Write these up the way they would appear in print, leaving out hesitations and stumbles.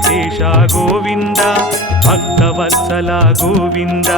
ವೆಂಕಟೇಶ ಗೋವಿಂದ ಭಕ್ತವತ್ಸಲ ಗೋವಿಂದ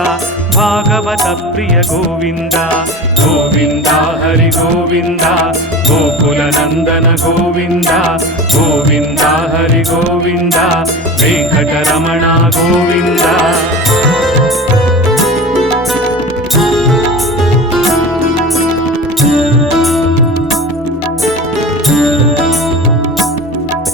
ಭಾಗವತ ಪ್ರಿಯ ಗೋವಿಂದ ಗೋವಿಂದ ಹರಿ ಗೋವಿಂದ ಗೋಕುಲ ನಂದನ ಗೋವಿಂದ ಗೋವಿಂದ ಹರಿ ಗೋವಿಂದ ವೆಂಕಟರಮಣ ಗೋವಿಂದ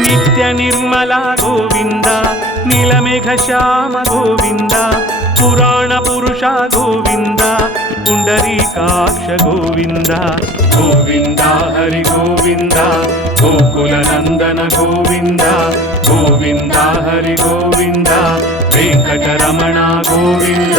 ನಿತ್ಯ ನಿರ್ಮಲ ಗೋವಿಂದ ನೀಲಮೇಘ ಶ್ಯಾಮ ಗೋವಿಂದ ಪುರಾಣ ಪುರುಷ ಗೋವಿಂದ ಪುಂಡರೀಕಾಕ್ಷ ಗೋವಿಂದ ಗೋವಿಂದ ಹರಿ ಗೋವಿಂದ ಗೋಕುಲ ನಂದನ ಗೋವಿಂದ ಗೋವಿಂದ ಹರಿ ಗೋವಿಂದ ವೆಂಕಟರಮಣ ಗೋವಿಂದ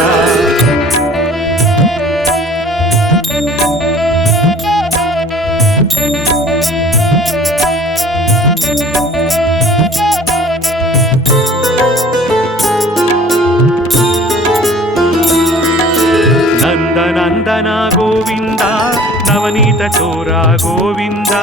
ನಂದನ ಗೋವಿಂದ ನವನೀತ ಚೋರ ಗೋವಿಂದ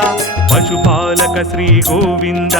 ಪಶುಪಾಲಕ ಶ್ರೀ ಗೋವಿಂದ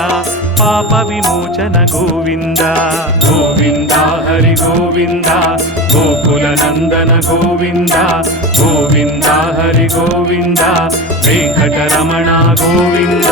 ಪಾಪ ವಿಮೋಚನ ಗೋವಿಂದ ಗೋವಿಂದ ಹರಿ ಗೋವಿಂದ ಗೋಕುಲ ನಂದನ ಗೋವಿಂದ ಗೋವಿಂದ ಹರಿ ಗೋವಿಂದ ವೆಂಕಟರಮಣ ಗೋವಿಂದ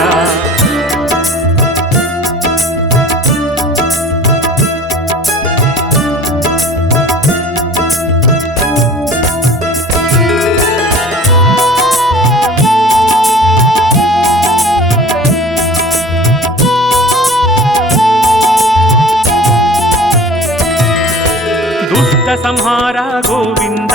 ದುಷ್ಟ ಸಂಹಾರ ಗೋವಿಂದ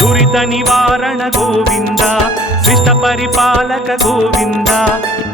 ದುರಿತ ನಿವಾರಣ ಗೋವಿಂದ ಶಿಷ್ಟ ಪರಿಪಾಲಕ ಗೋವಿಂದ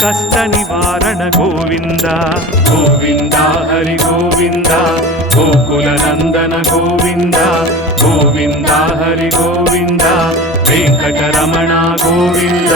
ಕಷ್ಟ ನಿವಾರಣ ಗೋವಿಂದ ಗೋವಿಂದ ಹರಿ ಗೋವಿಂದ ಗೋಕುಲ ನಂದನ ಗೋವಿಂದ ಗೋವಿಂದ ಹರಿ ಗೋವಿಂದ ವೆಂಕಟರಮಣ ಗೋವಿಂದ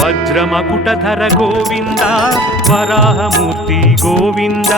ವಜ್ರಮಕುಟಧರ ಗೋವಿಂದ ವರಾಹಮೂರ್ತಿ ಗೋವಿಂದ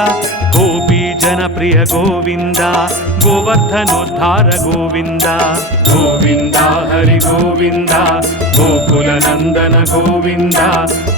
ಗೋಪಿ ಜನಪ್ರಿಯ ಗೋವಿಂದ ಗೋವರ್ಧನೋದ್ಧಾರ ಗೋವಿಂದ ಗೋವಿಂದ ಹರಿ ಗೋವಿಂದ ಗೋಕುಲ ನಂದನ ಗೋವಿಂದ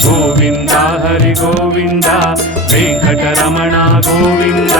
ಗೋವಿಂದ ಹರಿ ಗೋವಿಂದ ವೆಂಕಟರಮಣ ಗೋವಿಂದ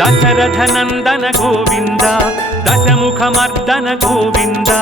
ದಶರಥ ನಂದನ ಗೋವಿಂದ ದಶಮುಖ ಮರ್ದನ ಗೋವಿಂದ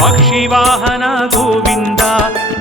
ಪಕ್ಷಿವಾಹನ ಗೋವಿಂದ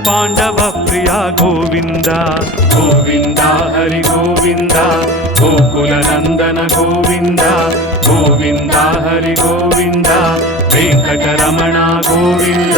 ಪಾಂಡವ ಪ್ರಿಯ ಗೋವಿಂದ ಗೋವಿಂದ ಹರಿ ಗೋವಿಂದ ಗೋಕುಲ ನಂದನ ಗೋವಿಂದ ಗೋವಿಂದ ಹರಿ ಗೋವಿಂದ ವೆಂಕಟರಮಣ ಗೋವಿಂದ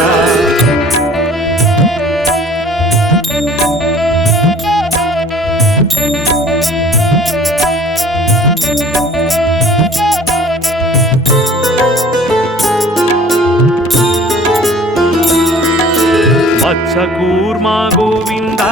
ಮತ್ಸ್ಯಕೂರ್ಮ ಗೋವಿಂದ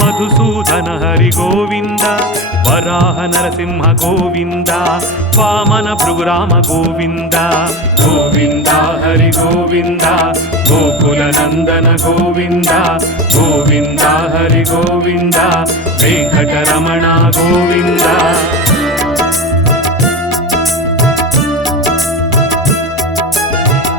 ಮಧುಸೂದನ ಹರಿ ಗೋವಿಂದ ವರಾಹ ನರಸಿಂಹ ಗೋವಿಂದ ವಾಮನ ಭೃಗುರಾಮ ಗೋವಿಂದ ಗೋವಿಂದ ಹರಿ ಗೋವಿಂದ ಗೋಕುಲ ನಂದನ ಗೋವಿಂದ ಗೋವಿಂದ ಹರಿ ಗೋವಿಂದ ವೆಂಕಟರಮಣ ಗೋವಿಂದ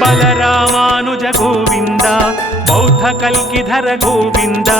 ಬಲರಾಮಾನುಜ ಗೋವಿಂದ ಬೌದ್ಧ ಕಲ್ಕಿಧರ ಗೋವಿಂದ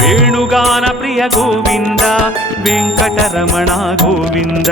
ವೇಣುಗಾನ ಪ್ರಿಯ ಗೋವಿಂದ ವೆಂಕಟರಮಣ ಗೋವಿಂದ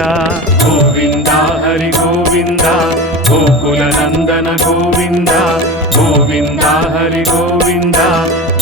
ಗೋವಿಂದ ಹರಿ ಗೋವಿಂದ ಗೋಕುಲ ನಂದನ ಗೋವಿಂದ ಗೋವಿಂದ ಹರಿ ಗೋವಿಂದ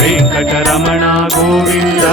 ವೆಂಕಟರಮಣ ಗೋವಿಂದ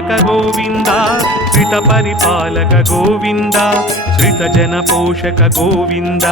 నాయక గోవింద శ్రిత పరిపాలక గోవింద శ్రిత జన పోషక గోవింద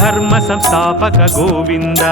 ధర్మ సంస్థాపక గోవింద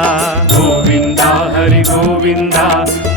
గోవింద హరి గోవింద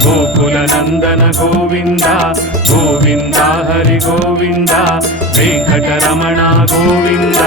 గోకుల నందన గోవింద గోవింద హరి గోవింద వెంకటరమణ గోవింద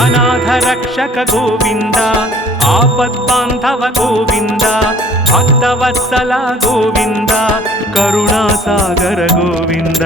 అనాథ రక్షక గోవింద ఆపద్బాంధవ గోవింద భక్తవత్సల గోవింద కరుణాసాగర గోవింద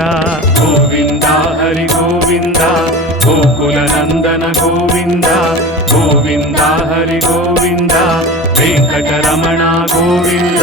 గోవింద హరి గోవింద గోకుల నందన గోవింద గోవింద హరి గోవింద వెంకటరమణ గోవింద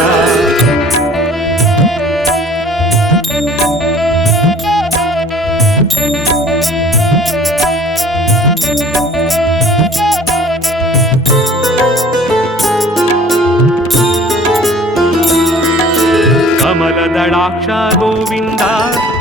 కమలదళాక్ష గోవింద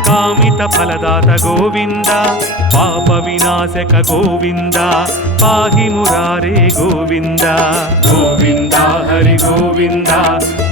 కామిత ఫలదాత గోవింద పాప వినాశక గోవింద పాహి మురారే గోవింద గోవింద హరి గోవింద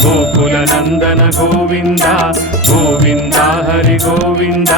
గోకుల నందన గోవింద గోవింద హరి గోవింద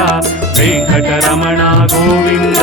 వెంకటరమణ గోవింద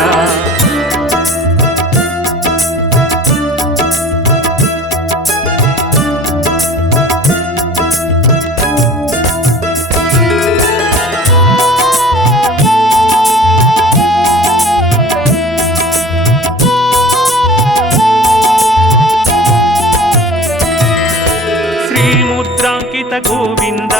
శ్రీముద్రాంకిత గోవింద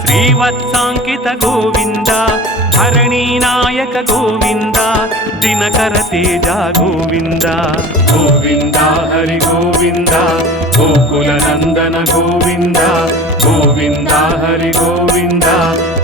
శ్రీవత్సాంకిత గోవింద ధరణీ నాయక గోవింద దినకర తేజ గోవింద గోవింద హరి గోవింద గోకుల నందన గోవింద గోవింద హరి గోవింద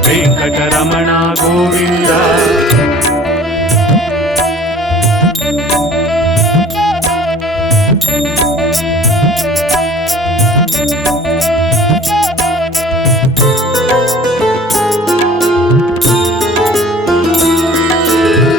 వెంకటరమణ గోవింద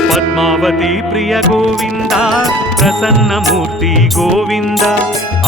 పద్మావతి ప్రియ గోవింద ప్రసన్నమూర్తి గోవింద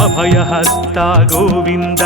అభయహస్త గోవింద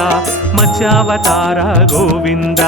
మత్స్యావతార గోవింద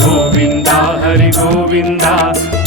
గోవింద హరి గోవింద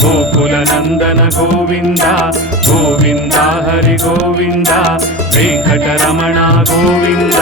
గోకుల నందన గోవింద గోవింద హరి గోవింద వెంకటరమణ గోవింద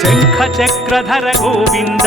శంఖ చక్రధర గోవింద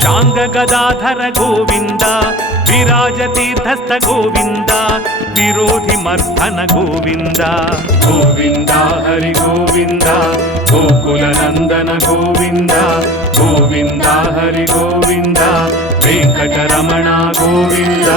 శాంగ గదాధర గోవింద విరాజ తీర్థస్థ గోవింద విరోధి మర్ధన గోవింద గోవింద హరి గోవింద గోకుల నందన గోవింద గోవింద హరి గోవింద వెంకటరమణ గోవింద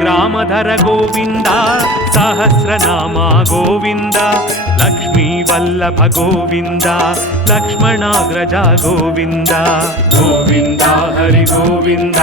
గ్రామధర గోవింద సహస్రనామ గోవింద లక్ష్మీ వల్లభ గోవింద లక్ష్మణాగ్రజ గోవింద గోవింద హరి గోవింద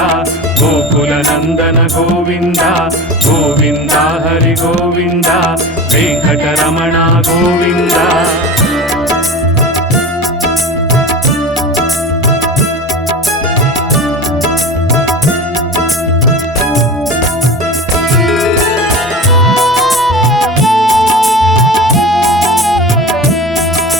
గోకుల నందన గోవింద గోవింద హరి గోవింద వెంకటరమణ గోవింద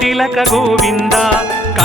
తిలక గోవింద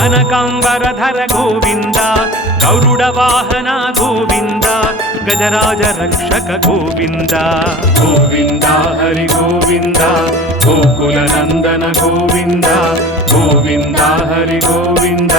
కనకాంబరధర గోవింద గరుడ వాహన గోవింద గజరాజ రక్షక గోవింద గోవింద హరి గోవింద గోకుల నందన గోవింద గోవింద హరి గోవింద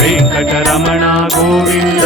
వెంకటరమణ గోవింద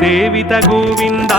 సేవిత గోవింద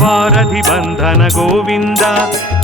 వారధి బంధన గోవింద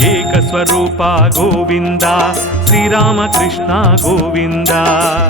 ఏకస్వరూప గోవింద శ్రీరామకృష్ణ గోవింద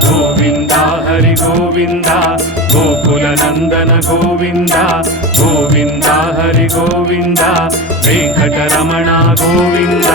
గోవింద హరి గోవింద గోకుల నందన గోవింద గోవింద హరి గోవింద వెంకటరమణ గోవింద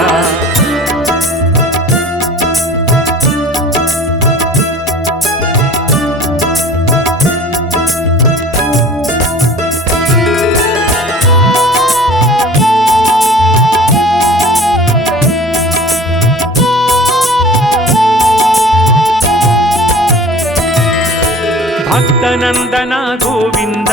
భక్తనందన గోవింద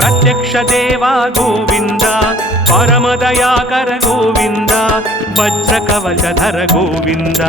ప్రత్యక్ష దేవ గోవింద పరమదయాకర గోవింద వజ్ర కవచధర గోవింద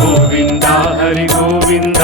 గోవింద హరి గోవింద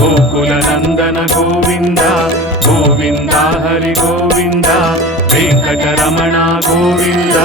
గోకుల నందన గోవింద గోవింద హరి గోవింద వెంకటరమణ గోవింద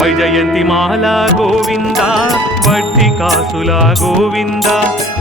వైజయంతి మాల గోవింద వర్తికాసుల గోవింద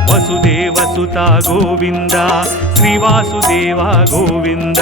వసుదేవసుత గోవింద శ్రీవాసుదేవ గోవింద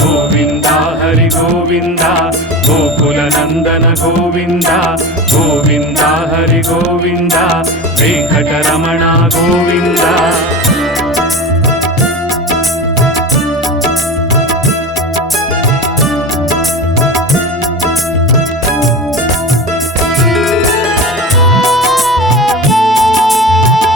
గోవింద హరి గోవింద గోకుల నందన గోవింద గోవింద హరి గోవింద వెంకటరమణ గోవింద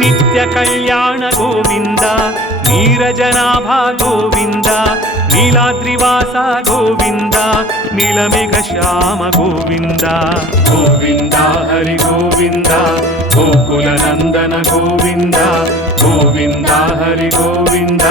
నిత్య కళ్యాణ గోవింద నీరజనాభ గోవింద నీలాద్రివాస గోవింద నీలమేఘ శ్యామ గోవింద గోవింద హరి గోవింద గోకుల నందన గోవింద గోవింద హరి గోవింద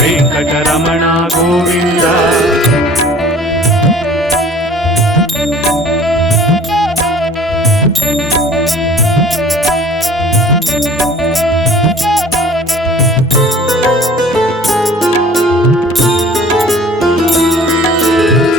వెంకటరమణ గోవింద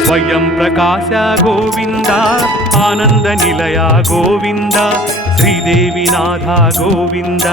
స్వయం ప్రకాశ గోవింద ఆనంద నిలయ గోవింద శ్రీదేవినాథ గోవింద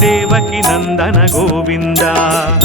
దేవకి నందన గోవింద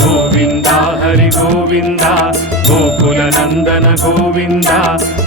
గోవింద హరి గోవింద గోకుల నందన గోవింద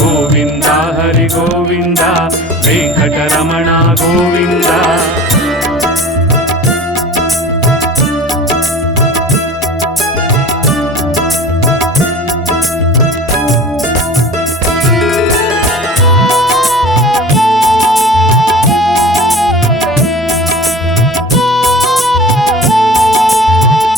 గోవింద హరి గోవింద వెంకటరమణ గోవింద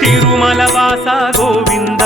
తిరుమలవాస గోవింద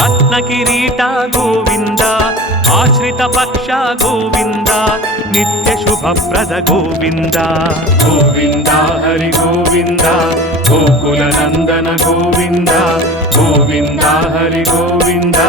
రత్నకిరీట గోవింద ఆశ్రిత పక్ష గోవింద నిత్య శుభప్రద గోవింద గోవింద హరి గోవింద గోకుల నందన గోవింద గోవింద హరి గోవింద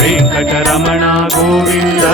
వెంకటరమణ గోవింద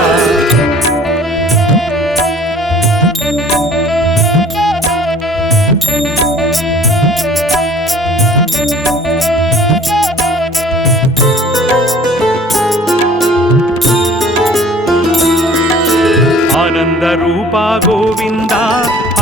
ఆనంద రూప గోవింద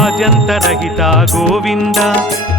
ఆద్యంతరహిత గోవింద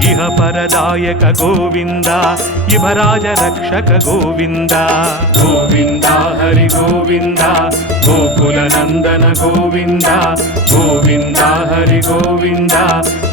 ఇహ పరదాయక గోవింద ఇభరాజ రక్షక గోవింద గోవింద హరి గోవింద గోకుల నందన గోవింద గోవింద హరి గోవింద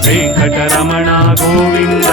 వెంకటరమణ గోవింద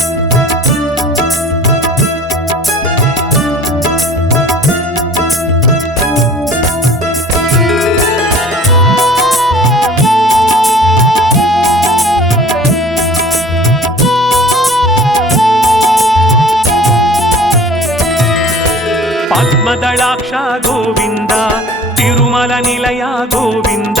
ಗೋವಿಂದ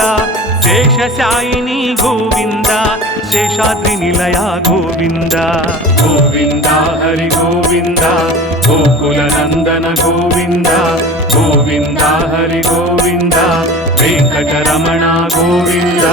ಶೇಷಶಾಯಿನಿ ಗೋವಿಂದ ಶೇಷಾದ್ರಿ ನಿಲಯ ಗೋವಿಂದ ಗೋವಿಂದ ಹರಿ ಗೋವಿಂದ ಗೋಕುಲ ನಂದನ ಗೋವಿಂದ ಗೋವಿಂದ ಹರಿ ಗೋವಿಂದ ವೆಂಕಟರಮಣ ಗೋವಿಂದ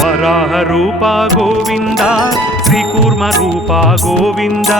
ವರಾಹ ರೂಪ ಗೋವಿಂದ ಶ್ರೀಕೂರ್ಮ ರೂಪ ಗೋವಿಂದ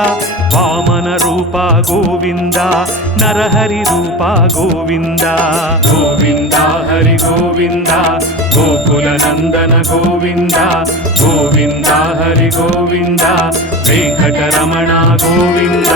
ವಾಮನ ರೂಪ ಗೋವಿಂದ ನರಹರಿ ರೂಪ ಗೋವಿಂದ ಗೋವಿಂದ ಹರಿ ಗೋವಿಂದ ಗೋಕುಲ ನಂದನ ಗೋವಿಂದ ಗೋವಿಂದ ಹರಿ ಗೋವಿಂದ ವೆಂಕಟರಮಣ ಗೋವಿಂದ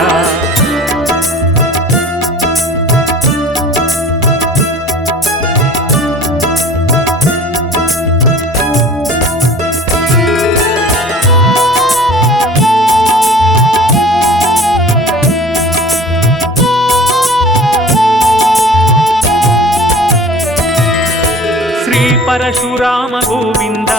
ಪರಶುರಾಮ ಗೋವಿಂದ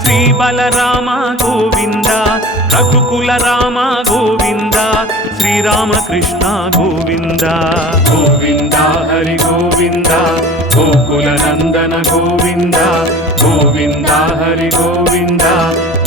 ಶ್ರೀ ಬಲರಾಮ ಗೋವಿಂದ ರಘುಕುಲ ರಾಮ ಗೋವಿಂದ ಶ್ರೀರಾಮಕೃಷ್ಣ ಗೋವಿಂದ ಗೋವಿಂದ ಹರಿ ಗೋವಿಂದ ಗೋಕುಲ ನಂದನ ಗೋವಿಂದ ಗೋವಿಂದ ಹರಿ ಗೋವಿಂದ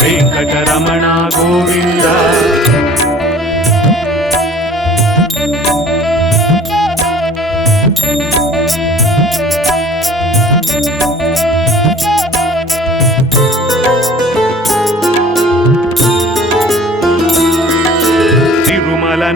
ವೆಂಕಟರಮಣ ಗೋವಿಂದ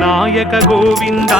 ನಾಯಕ ಗೋವಿಂದ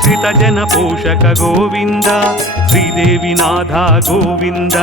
ಶ್ರಿತಜನ ಪೋಷಕ ಗೋವಿಂದ ಶ್ರೀದೇವಿನಾಥ ಗೋವಿಂದ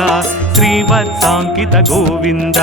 ಶ್ರೀವತ್ಸಾಂಕಿತ ಗೋವಿಂದ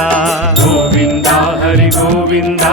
ಗೋವಿಂದ ಹರಿ ಗೋವಿಂದ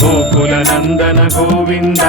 ಗೋಕುಲ ನಂದನ ಗೋವಿಂದ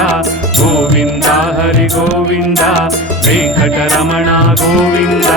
ಗೋವಿಂದ ಹರಿ ಗೋವಿಂದ ವೆಂಕಟರಮಣ ಗೋವಿಂದ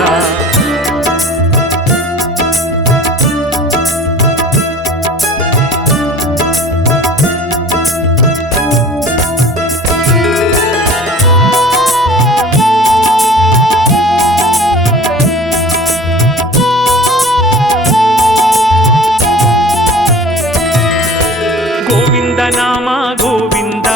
ನಾಮ ಗೋವಿಂದ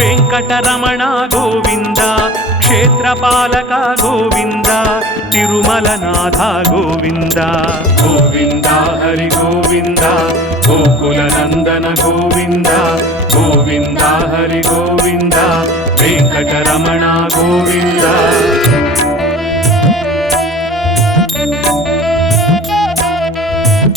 ವೆಂಕಟರಮಣ ಗೋವಿಂದ ಕ್ಷೇತ್ರಪಾಲಕ ಗೋವಿಂದ ತಿರುಮಲನಾಥ ಗೋವಿಂದ ಗೋವಿಂದ ಹರಿ ಗೋವಿಂದ ಗೋಕುಲ ನಂದನ ಗೋವಿಂದ ಗೋವಿಂದ ಹರಿ ಗೋವಿಂದ ವೆಂಕಟರಮಣ ಗೋವಿಂದ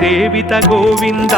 ಸೇವಿತ ಗೋವಿಂದ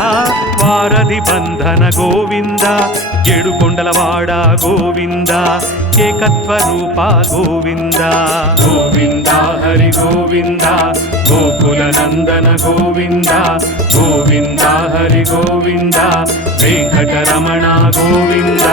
ವಾರಧಿ ಬಂಧನ ಗೋವಿಂದ ಏಡುಕೊಂಡಲವಾಡ ಗೋವಿಂದ ಏಕತ್ವ ರೂಪ ಗೋವಿಂದ ಗೋವಿಂದ ಹರಿ ಗೋವಿಂದ ಗೋಕುಲ ನಂದನ ಗೋವಿಂದ ಗೋವಿಂದ ಹರಿ ಗೋವಿಂದ ವೆಂಕಟರಮಣ ಗೋವಿಂದ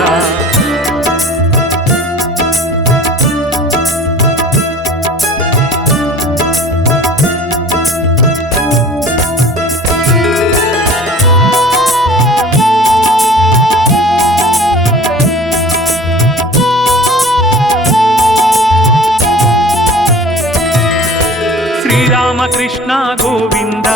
ಶ್ರೀರಾಮಕೃಷ್ಣ ಗೋವಿಂದ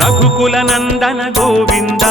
ರಘುಕುಲ ನಂದನ ಗೋವಿಂದ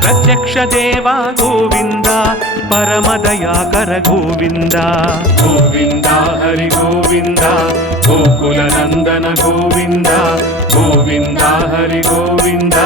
ಪ್ರತ್ಯಕ್ಷ ದೇವ ಗೋವಿಂದ ಪರಮದಯಾಕರ ಗೋವಿಂದ ಗೋವಿಂದ ಹರಿ ಗೋವಿಂದ ಗೋಕುಲ ನಂದನ ಗೋವಿಂದ ಗೋವಿಂದ ಹರಿ ಗೋವಿಂದ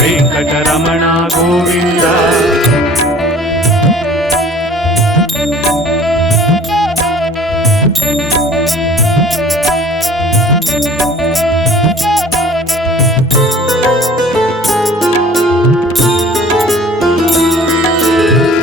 ವೆಂಕಟರಮಣ ಗೋವಿಂದ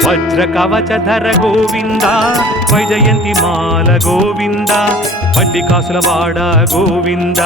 ವಜ್ರ ಕವಚಧರ ಗೋವಿಂದ ವೈಜಯಂತಿ ಮಾಲ ಗೋವಿಂದ ಪಂಡಿಕಾಸುಲವಾಡ ಗೋವಿಂದ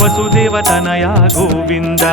ವಸುದೇವತನಯ ಗೋವಿಂದ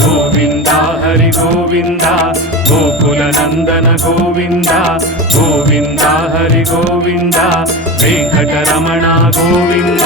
ಗೋವಿಂದ ಹರಿ ಗೋವಿಂದ ಗೋಕುಲ ನಂದನ ಗೋವಿಂದ ಗೋವಿಂದ ಹರಿ ಗೋವಿಂದ ವೆಂಕಟರಮಣ ಗೋವಿಂದ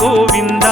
ಗೋವಿಂದ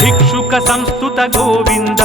ಭಿಕ್ಷುಕ ಸಂಸ್ತುತ ಗೋವಿಂದ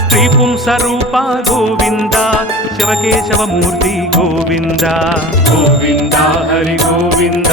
ಸ್ತ್ರೀ ಪುಂಸರೂಪ ಗೋವಿಂದ ಶಿವಕೇಶವಮೂರ್ತಿ ಗೋವಿಂದ ಗೋವಿಂದ ಹರಿ ಗೋವಿಂದ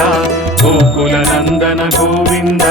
ಗೋಕುಲ ನಂದನ ಗೋವಿಂದ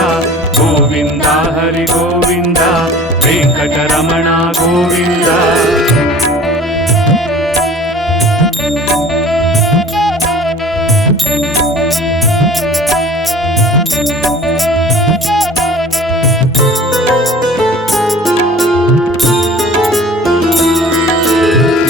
ಗೋವಿಂದ ಹರಿ ಗೋವಿಂದ ವೆಂಕಟರಮಣ ಗೋವಿಂದ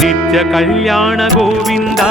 ನಿತ್ಯ ಕಲ್ಯಾಣ ಗೋವಿಂದ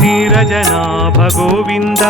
ನೀರಜನಾಭ ಗೋವಿಂದ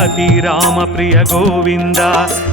ಅತಿರಾಮ ಪ್ರಿಯ ಗೋವಿಂದ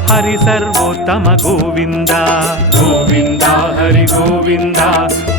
ಹರಿ ಸರ್ವೋತ್ತಮ ಗೋವಿಂದ ಗೋವಿಂದ ಹರಿ ಗೋವಿಂದ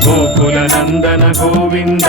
ಗೋಕುಲ ನಂದನ ಗೋವಿಂದ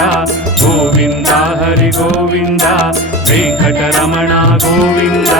ಗೋವಿಂದ ಹರಿ ಗೋವಿಂದ ವೆಂಕಟರಮಣ ಗೋವಿಂದ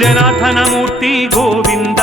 ಜನಾರ್ದನ ಮೂರ್ತಿ ಗೋವಿಂದ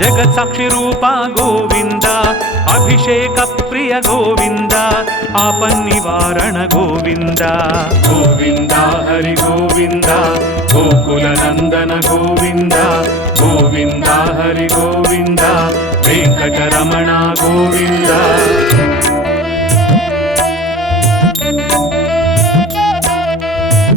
ಜಗತ್ ಸಾಕ್ಷಿ ರೂಪ ಗೋವಿಂದ ಅಭಿಷೇಕ ಪ್ರಿಯ ಗೋವಿಂದ ಆಪನ್ನಿವಾರಣ ಗೋವಿಂದ ಗೋವಿಂದ ಹರಿ ಗೋವಿಂದ ಗೋಕುಲ ನಂದನ ಗೋವಿಂದ ಗೋವಿಂದ ಹರಿ ಗೋವಿಂದ ವೆಂಕಟರಮಣ ಗೋವಿಂದ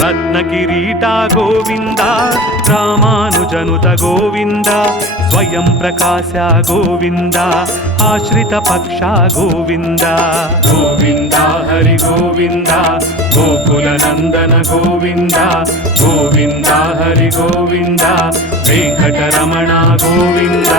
ರತ್ನ ಕಿರೀಟ ಗೋವಿಂದ ರಾಮಾನುಜನುತ ಗೋವಿಂದ ಸ್ವಯಂ ಪ್ರಕಾಶ ಗೋವಿಂದ ಆಶ್ರಿತ ಪಕ್ಷ ಗೋವಿಂದ ಗೋವಿಂದ ಹರಿ ಗೋವಿಂದ ಗೋಕುಲ ನಂದನ ಗೋವಿಂದ ಗೋವಿಂದ ಹರಿ ಗೋವಿಂದ ವೆಂಕಟರಮಣ ಗೋವಿಂದ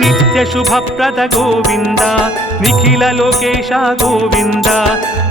ನಿತ್ಯ ಶುಭಪ್ರದ ಗೋವಿಂದ ನಿಖಿಲ ಲೋಕೇಶ ಗೋವಿಂದ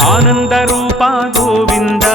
ಆನಂದ ರೂಪ ಗೋವಿಂದ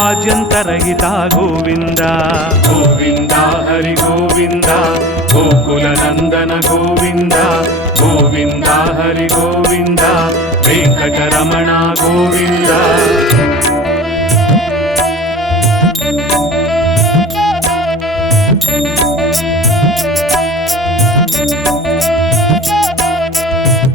ಆದ್ಯಂತರಹಿತ ಗೋವಿಂದ ಗೋವಿಂದ ಹರಿ ಗೋವಿಂದ ಗೋಕುಲ ನಂದನ ಗೋವಿಂದ ಗೋವಿಂದ ಹರಿ ಗೋವಿಂದ ವೆಂಕಟರಮಣ ಗೋವಿಂದ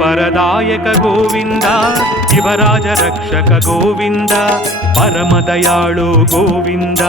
ಪರದಾಯಕ ಗೋವಿಂದ ಶಿವರಾಜ ರಕ್ಷಕ ಗೋವಿಂದ ಪರಮದಯಾಳು ಗೋವಿಂದ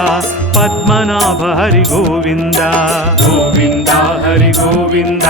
ಪದ್ಮನಾಭ ಹರಿ ಗೋವಿಂದ ಗೋವಿಂದ ಹರಿ ಗೋವಿಂದ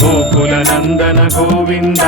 ಗೋಕುಲ ನಂದನ ಗೋವಿಂದ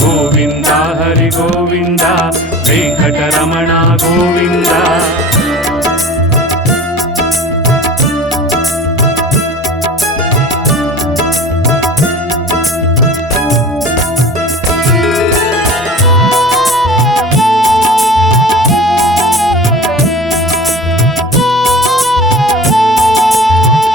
ಗೋವಿಂದ ಹರಿ ಗೋವಿಂದ ವೆಂಕಟರಮಣ ಗೋವಿಂದ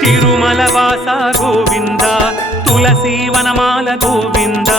ತಿರುಮಲವಾಸ ಗೋವಿಂದ ತುಳಸಿ ವನಮಾಲ ಗೋವಿಂದ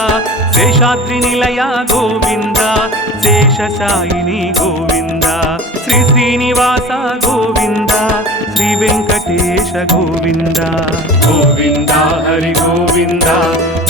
ಶೇಷಾದ್ರಿ ನಿಲಯ ಗೋವಿಂದ ಶೇಷಶಾಯಿನಿ ಗೋವಿಂದ ಶ್ರೀ ಶ್ರೀನಿವಾಸ ಗೋವಿಂದ ಶ್ರೀ ವೆಂಕಟೇಶ ಗೋವಿಂದ ಗೋವಿಂದ ಹರಿ ಗೋವಿಂದ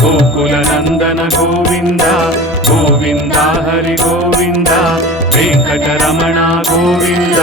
ಗೋಕುಲ ನಂದನ ಗೋವಿಂದ ಗೋವಿಂದ ಹರಿ ಗೋವಿಂದ ವೆಂಕಟರಮಣ ಗೋವಿಂದ